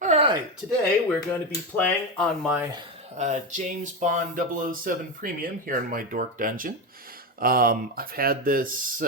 Alright, today we're going to be playing on my James Bond 007 Premium here in my Dork dungeon. I've had this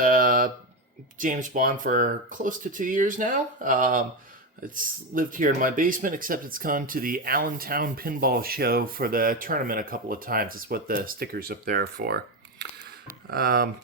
James Bond for close to 2 years now. It's lived here in my basement, except it's come to the Allentown Pinball show for the tournament a couple of times. That's what the stickers up there are for.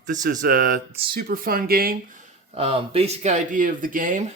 This is a super fun game. Basic idea of the game.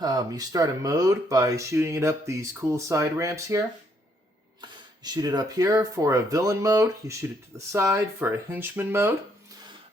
You start a mode by shooting it up these cool side ramps here. You shoot it up here for a villain mode. You shoot it to the side for a henchman mode.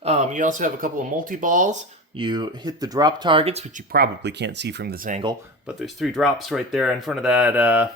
You also have a couple of multi-balls. You hit the drop targets, which you probably can't see from this angle, but there's 3 drops right there in front of that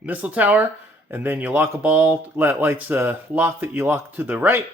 missile tower. And then you lock a ball, lights a lock that you lock to the right.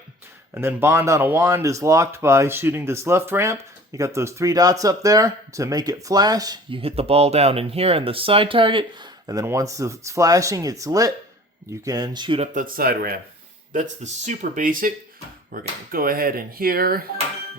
And then Bond on a wand is locked by shooting this left ramp. You got those 3 dots up there to make it flash. You hit the ball down in here in the side target, and then once it's flashing, it's lit, you can shoot up that side ramp. That's the super basic. We're going to go ahead and here,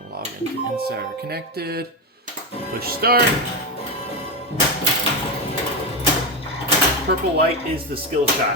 log into Insider Connected, push start. Purple light is the skill shot.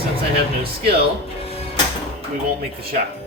Since I have no skill, we won't make the shot.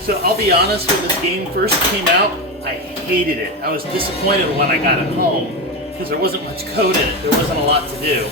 So I'll be honest, when this game first came out, I hated it. I was disappointed when I got it home because there wasn't much code in it. There wasn't a lot to do.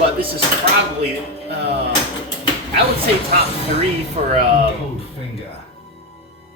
But this is probably, I would say top 3 for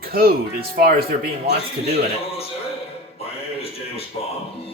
code as far as there being lots to do in it. My name is James Bond.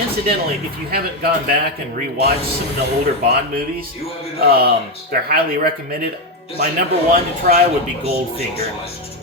Incidentally, if you haven't gone back and rewatched some of the older Bond movies, they're highly recommended. My number 1 to try would be Goldfinger.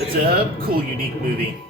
It's a cool, unique movie.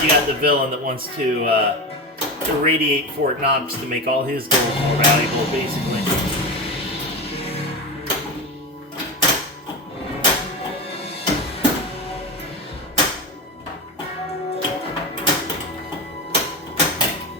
You got the villain that wants to irradiate Fort Knox to make all his gold more valuable, basically.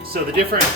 So the different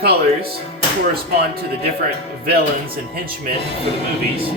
colors correspond to the different villains and henchmen for the movies.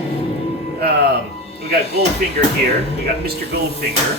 We got Goldfinger here. We got Mr. Goldfinger.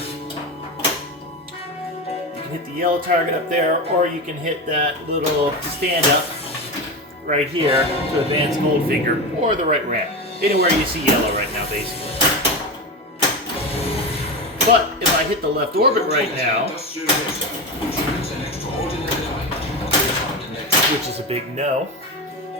You can hit the yellow target up there, or you can hit that little stand-up right here to advance Goldfinger, or the right ramp. Anywhere you see yellow right now, basically. But if I hit the left orbit right now, which is a big no,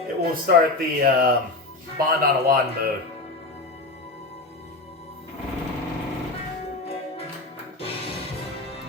it will start the Bond on a wand mode.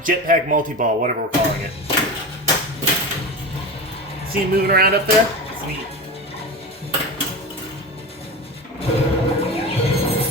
Jetpack multi-ball, whatever we're calling it. See him moving around up there? It's neat.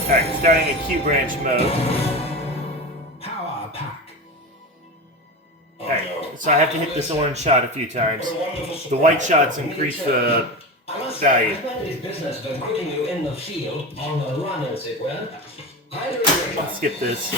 Alright, starting a Q branch mode. Power pack. Alright, so I have to hit this orange shot a few times. The white shots increase the value. Let's skip this.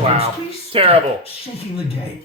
Wow, terrible. Shaking the game.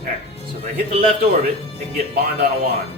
Alright, so if I hit the left orbit, I can get Bond on a wand.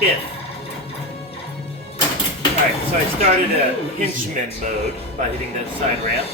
If. Alright, so I started a henchman mode by hitting that side ramp.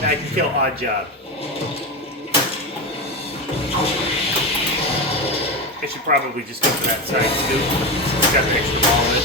Now I can kill Odd Job. I should probably just go for that side scoop. It's got the extra ball in it.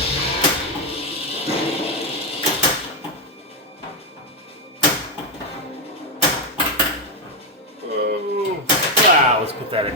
Oh, wow, let's put that in.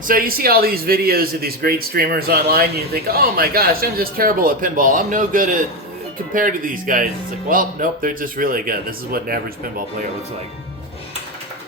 So you see all these videos of these great streamers online, and you think, oh my gosh, I'm just terrible at pinball. I'm no good at compared to these guys. It's like, well, nope, they're just really good. This is what an average pinball player looks like.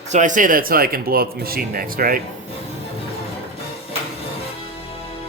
So I say that so I can blow up the machine next, right?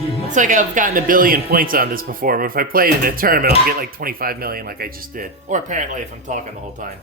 It's like I've gotten 1 billion points on this before, but if I play it in a tournament, I'll get like 25 million like I just did. Or apparently if I'm talking the whole time.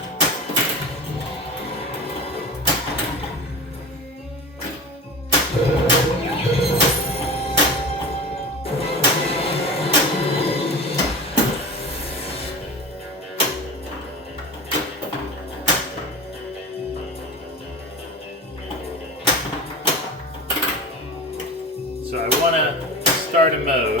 So I want to start a mode.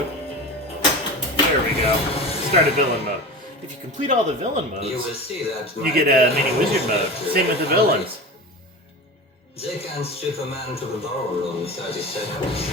There we go. Start a villain mode. If you complete all the villain modes, you get a mini wizard mode. Same with the villains. They can strip a man to the ballroom in 30 seconds.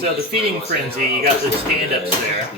So the feeding frenzy, you got the stand-ups there.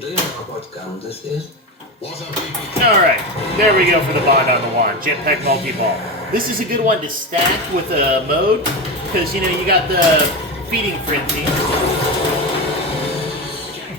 Do you know what gun this is? Alright, there we go for the bond on the wand. Jetpack multi-ball. This is a good one to stack with a mode, because, you know, you got the feeding frenzy.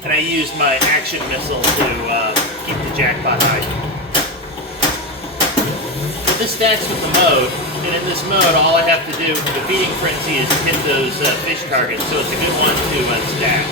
And I used my action missile to keep the jackpot high. But this stacks with the mode, and in this mode, all I have to do with the feeding frenzy is hit those fish targets, so it's a good one to stack.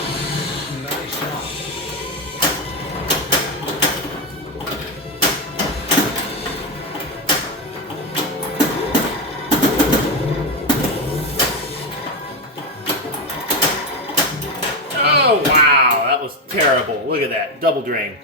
Oh, wow, that was terrible. Look at that, double drain.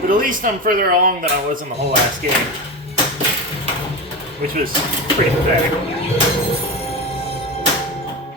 But at least I'm further along than I was in the whole last game, which was pretty pathetic.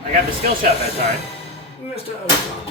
I got the skill shot that time. Mr. Osan.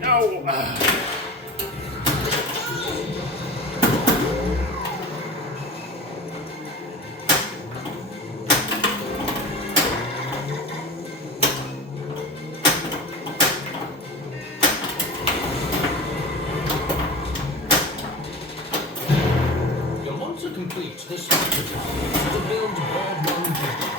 No!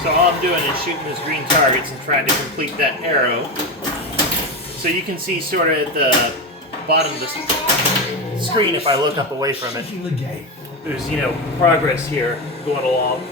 So all I'm doing is shooting those green targets and trying to complete that arrow. So you can see sort of at the bottom of the screen, if I look up away from Checking the game. there's, you know, progress here going along.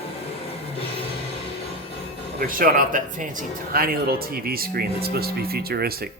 They're showing off that fancy tiny little TV screen that's supposed to be futuristic.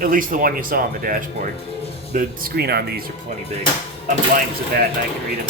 At least the one you saw on the dashboard. The screen on these are plenty big. I'm blind to that and I can read them.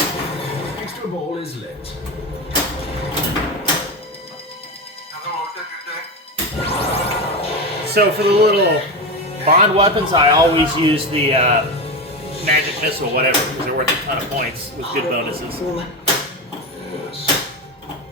Extra ball is lit. So for the little bond weapons, I always use the magic missile, whatever, because they're worth a ton of points with good bonuses. Yes.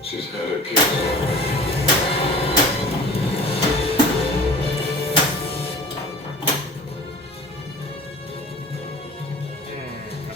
She's had her kids.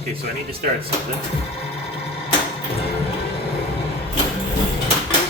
Okay, so I need to start something.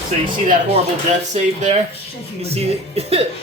So you see that horrible death save there? You see it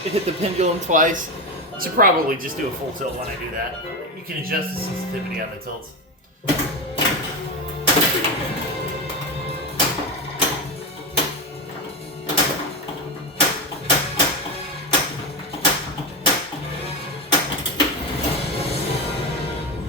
hit the pendulum twice? I should probably just do a full tilt when I do that. You can adjust the sensitivity on the tilts.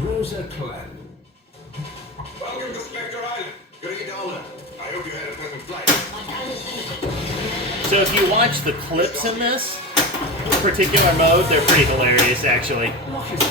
Rosa Clan. Welcome to Spectre Island. Great honor. I hope you had a pleasant flight. So if you watch the clips in this particular mode, they're pretty hilarious, actually. What is it?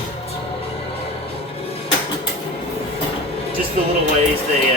Just the little ways they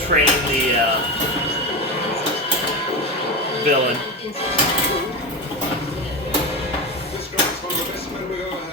train the villain. This girl's one of the best men we've ever had.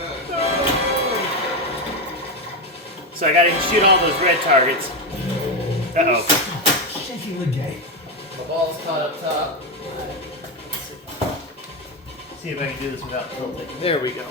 So I gotta shoot all those red targets. Uh-oh. Shaking the game. The ball's caught up top. Let's see if I can do this without tilting. There we go.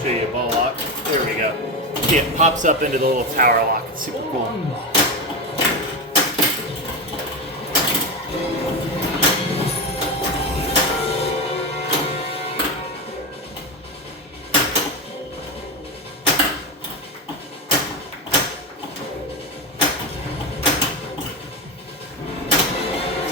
Show you a ball lock. There we go. See, it pops up into the little tower lock. It's super cool.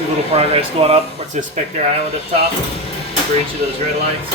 See a little progress going up. What's this Spectre Island up top for each of those red lights?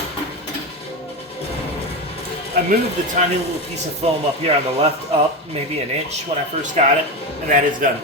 I moved the tiny little piece of foam up here on the left up maybe an inch when I first got it, and that has done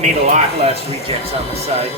made a lot less rejects on the side.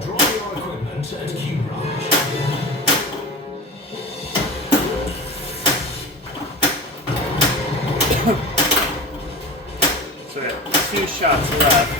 Draw your equipment at Q Branch. So I got 2 shots left.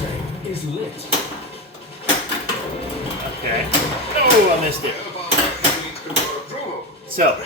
Thing is lit. Okay. Oh, I missed it. So,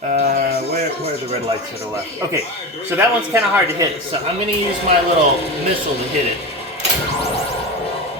where are the red lights that are left? Okay, so that one's kind of hard to hit, so I'm going to use my little missile to hit it.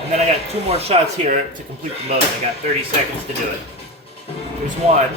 And then I got 2 more shots here to complete the mode. I got 30 seconds to do it. There's one.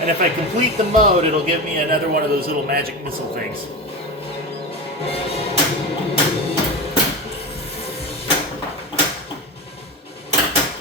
And if I complete the mode, it'll give me another one of those little magic missile things.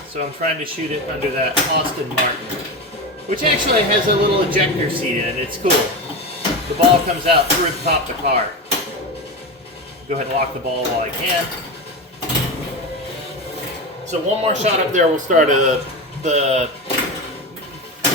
So I'm trying to shoot it under that Austin Martin, which actually has a little ejector seat in it. It's cool. The ball comes out through the top of the car. Go ahead and lock the ball while I can. So one more shot up there will start the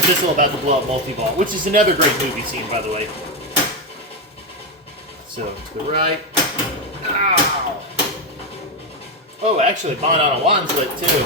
missile about to blow up multi-ball, which is another great movie scene, by the way. So to the right. Ow! Oh, actually, Bon one's lit too.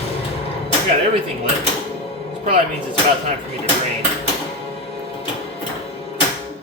I got everything lit. This probably means it's about time for me to drain.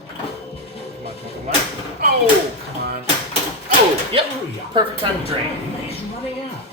Come on, come on. Oh, come on. Oh, yep. Perfect time to drain. He's running out.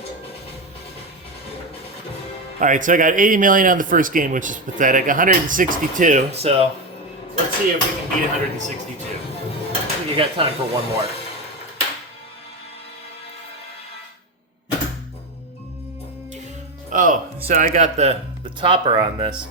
Alright, so I got 80 million on the first game, which is pathetic. 162, so let's see if we can beat 162. I think you got time for one more. Oh, so I got the topper on this.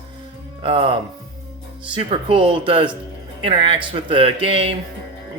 Super cool, interacts with the game,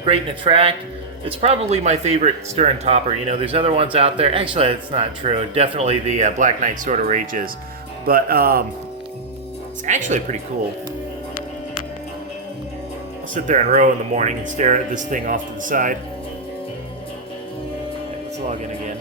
great in a track. It's probably my favorite Stern topper. You know, there's other ones out there. Actually, it's not true. Definitely the Black Knight Sword of Rage is. But it's actually pretty cool. I'll sit there and row in the morning and stare at this thing off to the side. Let's log in again.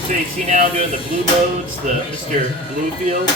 So you see now doing the blue modes, the Mr. Bluefield.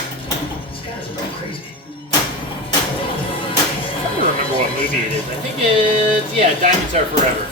These guys are going crazy. I don't remember what movie it is. I think it's, yeah, Diamonds Are Forever.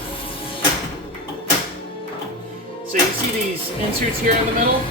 So you see these inserts here in the middle?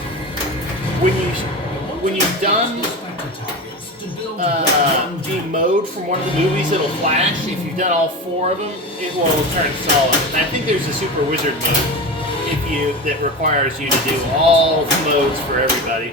When you've done the mode from one of the movies, it'll flash. If you've done all 4 of them, it will turn solid. And I think there's a Super Wizard mode that requires you to do all the modes for everybody,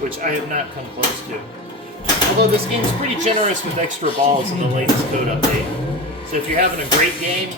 which I have not come close to. Although this game's pretty generous with extra balls in the latest code update. So if you're having a great game,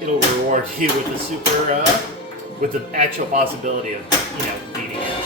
it'll reward you with the super, with the actual possibility of, you know, beating it.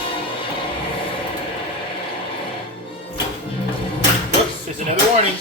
Whoops, there's another warning.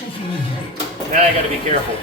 Now I gotta be careful.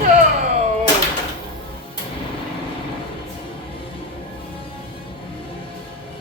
No!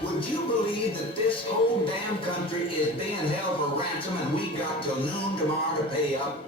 Would you believe that this whole damn country is being held for ransom and we got till noon tomorrow to pay up?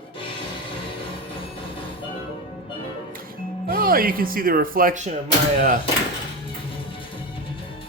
Oh, you can see the reflection of my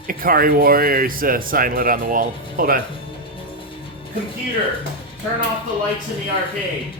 Ikari Warriors sign lit on the wall. Hold on. Computer, turn off the lights in the arcade.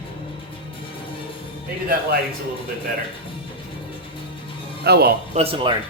Maybe that lighting's a little bit better. Oh well, lesson learned.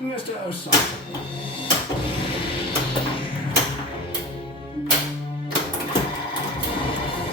Mr. Osaka.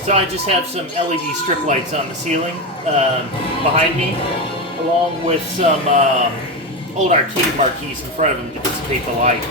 So I just have some LED strip lights on the ceiling behind me, along with some old arcade marquees in front of them to dissipate the light.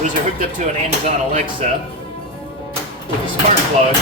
Those are hooked up to an Amazon Alexa with a spark plug,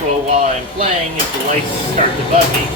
so while I'm playing, if the lights start to bug me,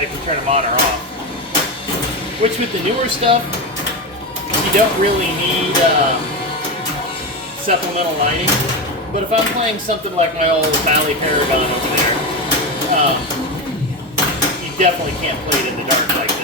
I can turn them on or off. Which with the newer stuff, you don't really need supplemental lighting. But if I'm playing something like my old Valley Paragon over there, you definitely can't play it in the dark like this.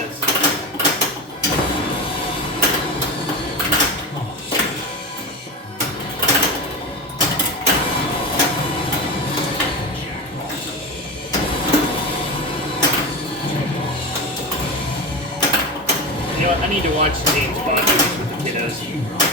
You know what, I need to watch James Bond movies with the kiddos.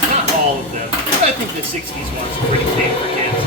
Not all of them, but I think the 60s ones are pretty safe for kids.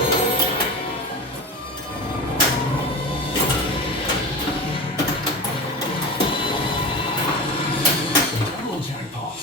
Double jackpot.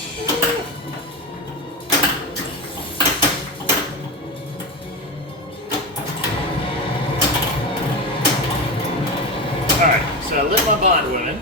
Alright, so I lit my Bond women.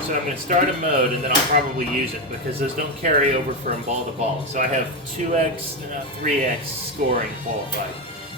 So I'm going to start a mode, and then I'll probably use it, because those don't carry over from ball to ball. So I have 2x and 3x scoring qualified.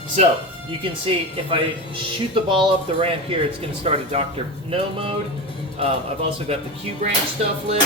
So, you can see, if I shoot the ball up the ramp here, it's going to start a Dr. No mode. I've also got the Q branch stuff lit.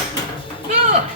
Ah!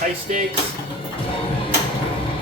High stakes.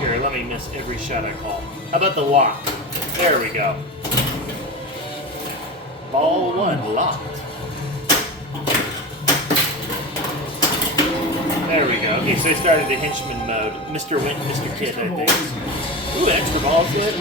Here, let me miss every shot I call. How about the lock? There we go. Ball 1 locked. There we go. Okay, so I started a henchman mode. Mr. Wint, Mr. Kid, I think. Ooh, extra balls hit.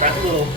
Got a little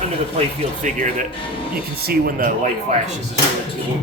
under the playfield figure that you can see when the light flashes is really cool.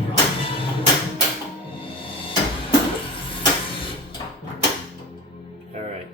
Alright.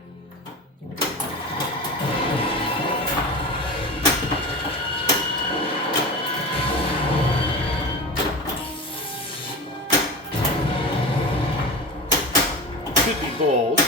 Could be bold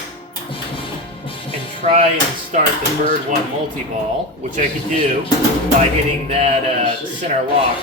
and try and start the bird 1 multi-ball, which I could do by hitting that center lock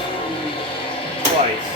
twice,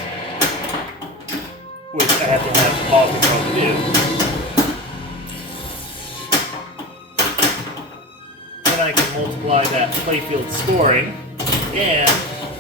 which I have to have ball control to do. Then I can multiply that playfield scoring and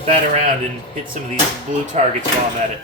bat around and hit some of these blue targets while I'm at it.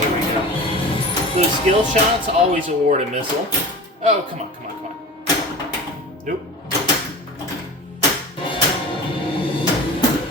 There we go. Those skill shots always award a missile. Oh, come on, come on, come on. Nope.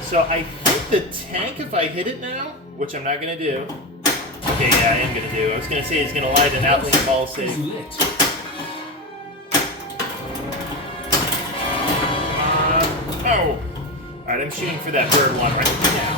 So I think the tank, if I hit it now, which I'm not going to do. Okay, yeah, I am going to do. I was going to say he's going to light an outlink ball save. Lit. Oh! Alright, I'm shooting for that bird 1 right now.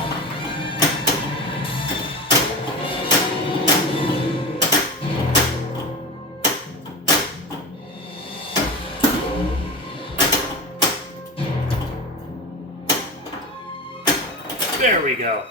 There we go.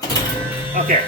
Okay.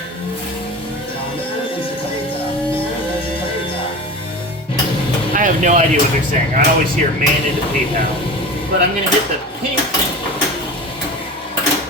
I have no idea what they're saying. I always hear man into PayPal. But I'm going to hit the pink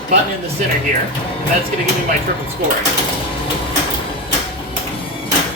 button in the center here, and that's going to give me my triple scoring.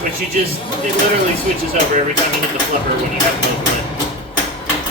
Which it literally switches over every time you hit the flipper when you have it open.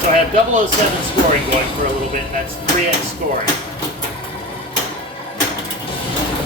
So I have 007 scoring going for a little bit, and that's 3x scoring.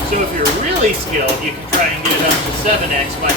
So if you're really skilled, you can try and get it up to 7x by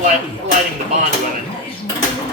lighting the Bond weapon.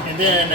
And then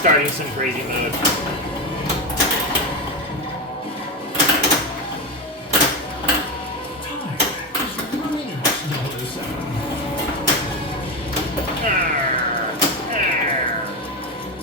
starting some crazy mode.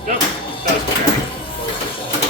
Nope, that was scary.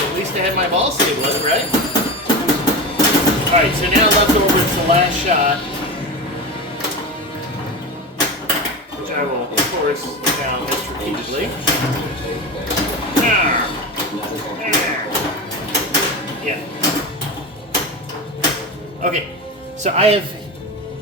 At least I had my ball save lit, right? Alright, so now left over is the last shot. Which I will, of course, now miss repeatedly. Yeah. Okay, so I have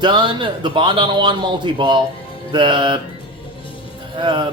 done the Bond on a One multi-ball, the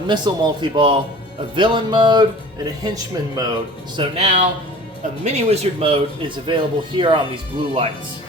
missile multi-ball, a villain mode, and a henchman mode. So now a mini wizard mode is available here on these blue lights.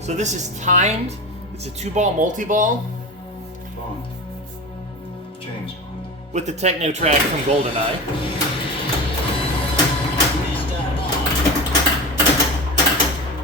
So this is timed. It's a 2-ball multi-ball Bond. James Bond. with the techno track from GoldenEye.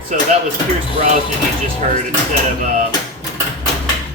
So that was Pierce Brosnan you just heard instead of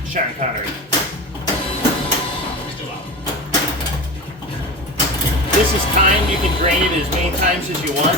Sean Connery. This is timed. You can drain it as many times as you want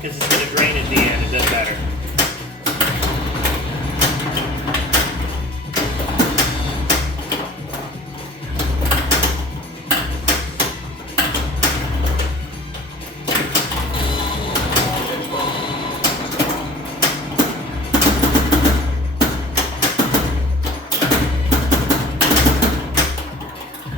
because it's going to drain at the end. It doesn't matter.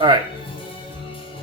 Alright,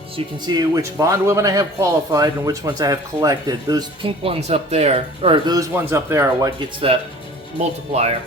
so you can see which Bond women I have qualified and which ones I have collected. Those pink ones up there, or those ones up there are what gets that multiplier.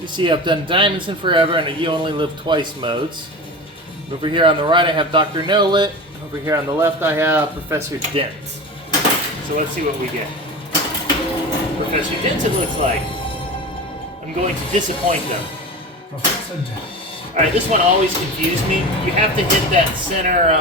You see I've done Diamonds in Forever and a You Only Live Twice modes. Over here on the right I have Dr. No-Lit. Over here on the left I have Professor Dent. So let's see what we get. Professor Dent, it looks like. I'm going to disappoint them. Professor Dent. Alright, this one always confused me. You have to hit that center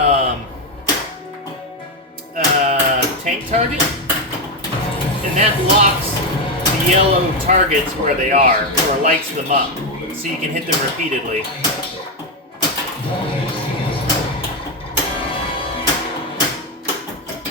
tank target, and that locks the yellow targets where they are, or lights them up, so you can hit them repeatedly.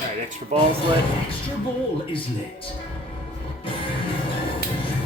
Alright, extra ball's lit. Extra ball is lit.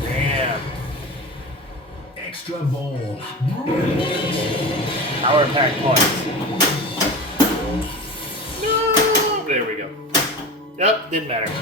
Damn. Extra ball. Power pack points. No! There we go. Yep, didn't matter.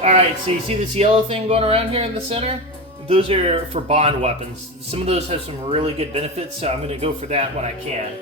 Alright, so you see this yellow thing going around here in the center? Those are for Bond weapons. Some of those have some really good benefits, so I'm going to go for that when I can.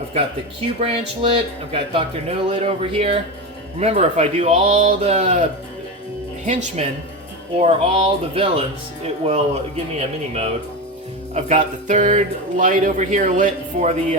I've got the Q branch lit. I've got Dr. No-Lit over here. Remember, if I do all the henchmen or all the villains, it will give me a mini mode. I've got the third light over here lit for the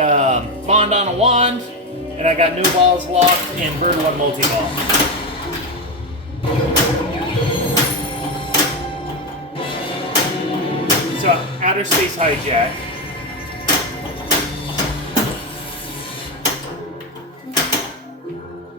Bond on a wand, and I got No Balls locked in Bird 1 multi-ball. So, Outer Space Hijack.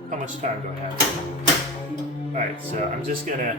How much time do I have? Alright, so I'm just gonna...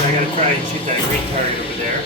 I gotta try and shoot that green target over there.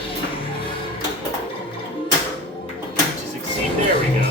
Which is there we go.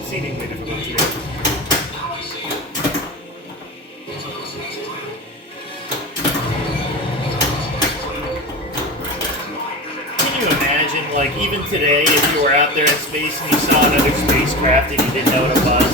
Exceedingly difficult to do. Can you imagine, like, even today, if you were out there in space and you saw another spacecraft and you didn't know what it was?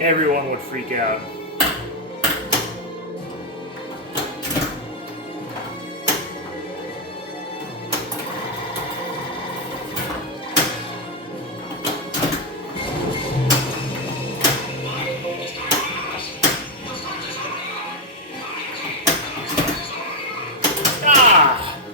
Everyone would freak out.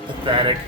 Pathetic.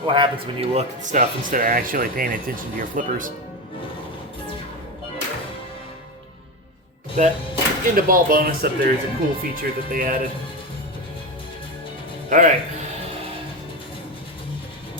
What happens when you look at stuff instead of actually paying attention to your flippers? But into ball bonus up there is a cool feature that they added. Alright.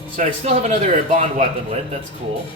So I still have another bond weapon lit, that's cool.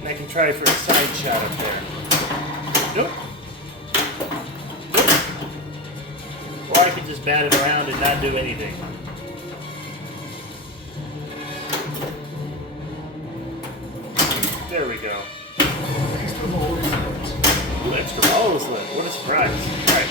And I can try for a side shot up there. Nope. Nope. Or I can just bat it around and not do anything. There we go. Extra ball is lit. Ooh, extra ball is lit. What a surprise. Alright.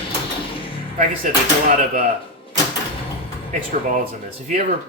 Like I said, there's a lot of extra balls in this. If you ever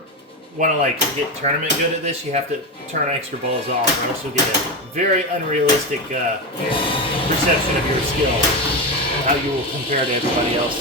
want to like get tournament good at this, you have to turn extra balls off, or else you'll get a very unrealistic perception of your skill and how you will compare to everybody else.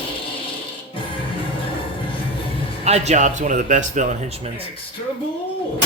Oddjob's one of the best villain henchmen. Extra ball.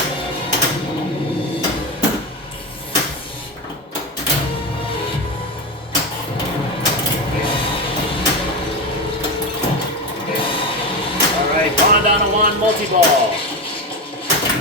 Alright, Bond on a wand multi-ball.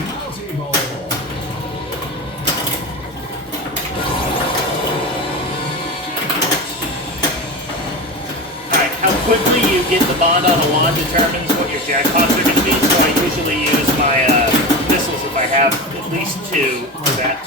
Multi-ball. Alright, how quickly you get the Bond on a wand determines what your jackpots are going to be, so I usually use my missiles if I have at least 2 for that.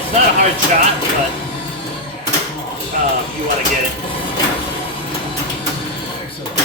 It's not a hard shot, but you want to get it. Excellent.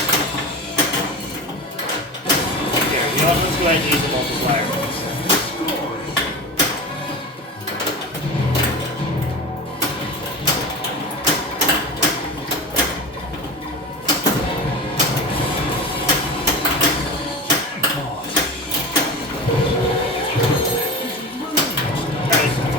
Here, you know what, let's go ahead and use the multiplier.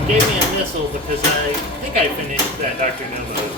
Gave me a missile because I think I finished that Dr. No mode.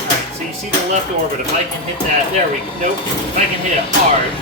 Alright, so you see the left orbit. If I can hit that, there we go. Nope. If I can hit it hard,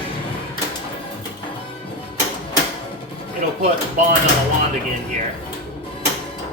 it'll put Bond on a wand again here.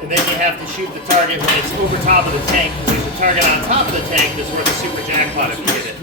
And then you have to shoot the target when it's over top of the tank, because there's a target on top of the tank that's worth a super jackpot if you hit it.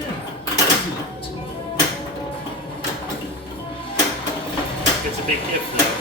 It's a big if though.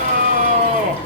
Oh.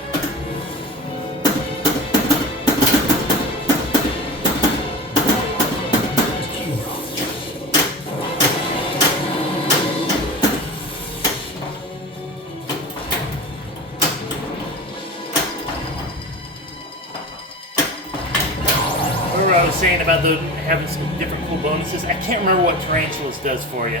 Remember I was saying about having some different cool bonuses? I can't remember what Tarantulas does for you.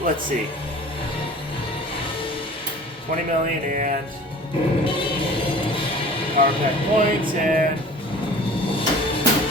Let's see. 20 million and power pack points, and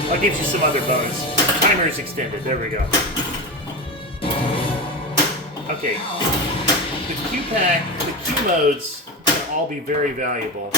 I'll give you some other bonus. Timer is extended. There we go. Okay. The Q pack, the Q modes can all be very valuable.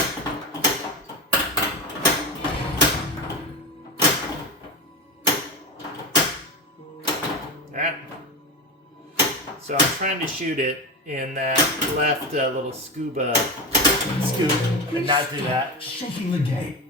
So I'm trying to shoot it in that left little scuba scoop and not do that. Shaking the game.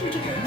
Shoot again.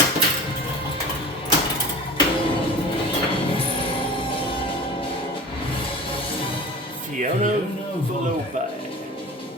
Fiona Volpe.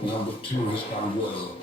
Number 2 has done well.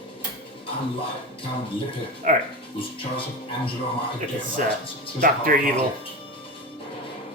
Unlike Count Lippet, Alright, whose choice of Angelo might if get it's licensed to Dr. our Evil. project.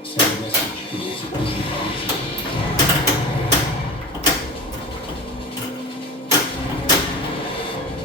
Send a message to those Ocean Council.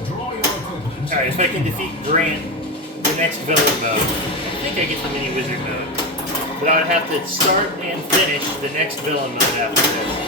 Draw your equipment. Alright, if I can defeat Grant, the next villain mode, I think I get the mini wizard mode. But I would have to start and finish the next villain mode after this.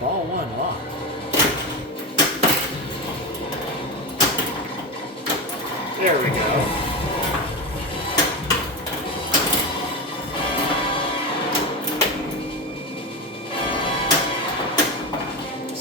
Ball 1 locked. There we go.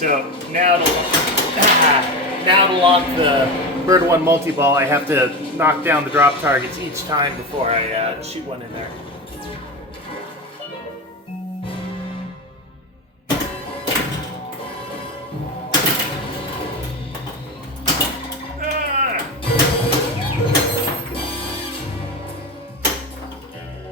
So now to lock the Bird 1 multi-ball, I have to knock down the drop targets each time before I shoot one in there.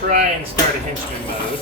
Try and start a henchman mode,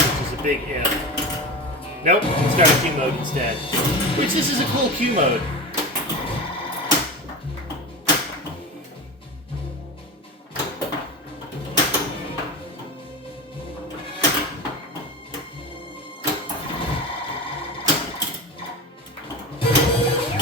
which is a big if. Nope, start a Q mode instead. Which this is a cool Q mode.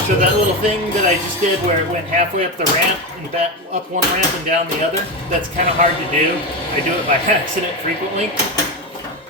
So that little thing that I just did where it went halfway up the ramp and back up one ramp and down the other, that's kind of hard to do. I do it by accident frequently.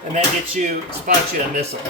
And that spots you a missile.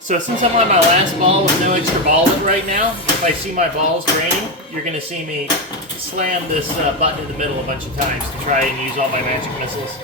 So since I'm on my last ball with no extra bullet right now, if I see my balls draining, you're going to see me slam this button in the middle a bunch of times to try and use all my magic missiles.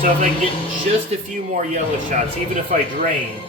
So if I can get just a few more yellow shots, even if I drain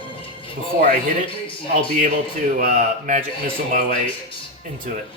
before I hit it, I'll be able to magic missile my way into it.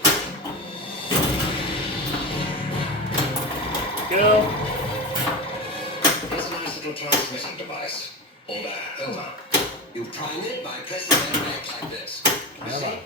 Go. Here's a nice little transmission device. Hold on. You prime it by pressing it back like this. Hold on.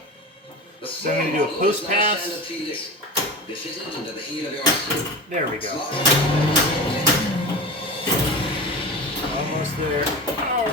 The So I'm going to do a post pass. This is it into the heel of your shoe. There we go. Almost there. Oh.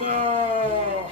No.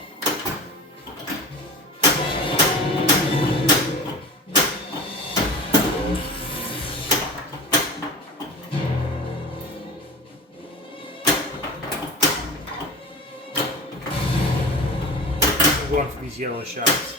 I'm going for these yellow shots.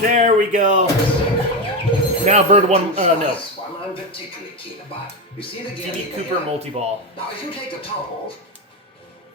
There we go. Now Bird 1, no. One I'm particularly keen about. You see the gear DB lever Cooper here? multi-ball. Now, if you take the top off,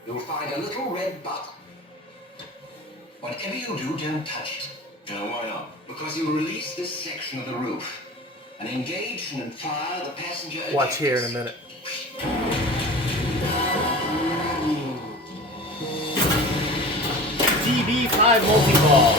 you'll find a little red button. Whatever you do, don't touch it. No, why not? Because you release this section of the roof and engage and fire the passenger Watch here in a ejectors. minute. DB5 multi-ball.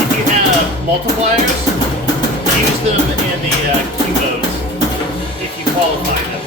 If you have multipliers, use them in the Q modes if you qualify them.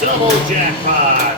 Double jackpot!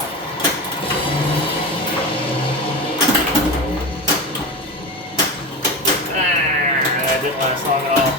That didn't last long at all.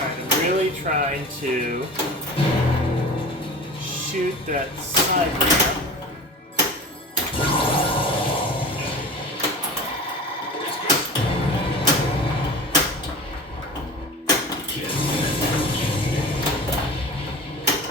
I'm really trying to shoot that side ramp.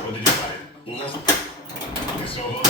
What did you find? Nothing. It's over.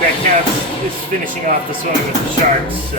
That counts is finishing off the swing with the Sharks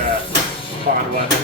bond weapon.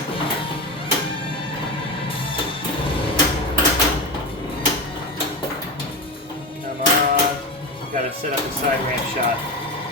Come on. Gotta set up a side ramp shot.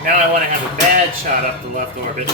Now I want to have a bad shot up the left orbit.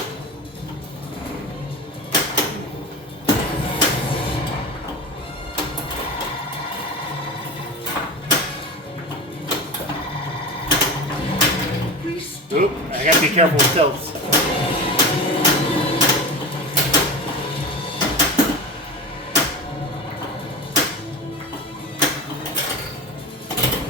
Oop, I gotta be careful with tilts.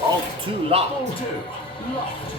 All too locked. Ball 2. Locked.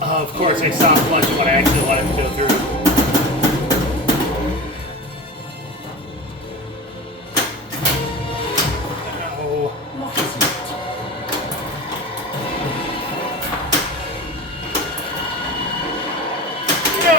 Of course, I soft launch when I actually let it go through. Oh. What is it? No!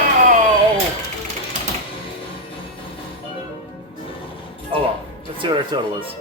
Oh well, let's see what our total is.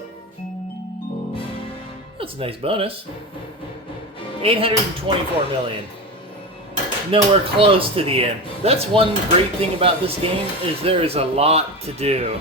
That's a nice bonus. 824 million. Nowhere close to the end. That's one great thing about this game is there is a lot to do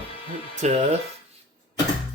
to,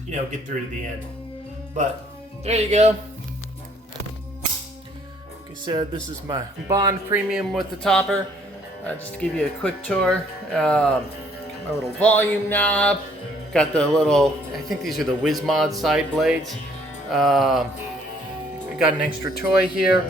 get through to the end. But there you go. Like I said, this is my Bond Premium with the topper. Just to give you a quick tour. Got my little volume knob. Got the little, I think these are the Wismod side blades. I got an extra toy here.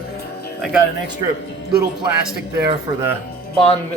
I got an extra little plastic there for the Bond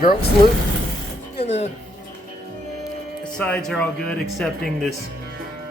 Girls loop. And the sides are all good, excepting this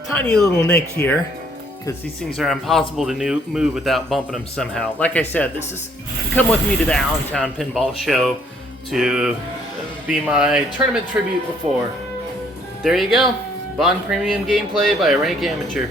tiny little nick here, because these things are impossible to move without bumping them somehow. Like I said, this is come with me to the Allentown Pinball Show to be my tournament tribute before. There you go. Bond Premium gameplay by a rank amateur.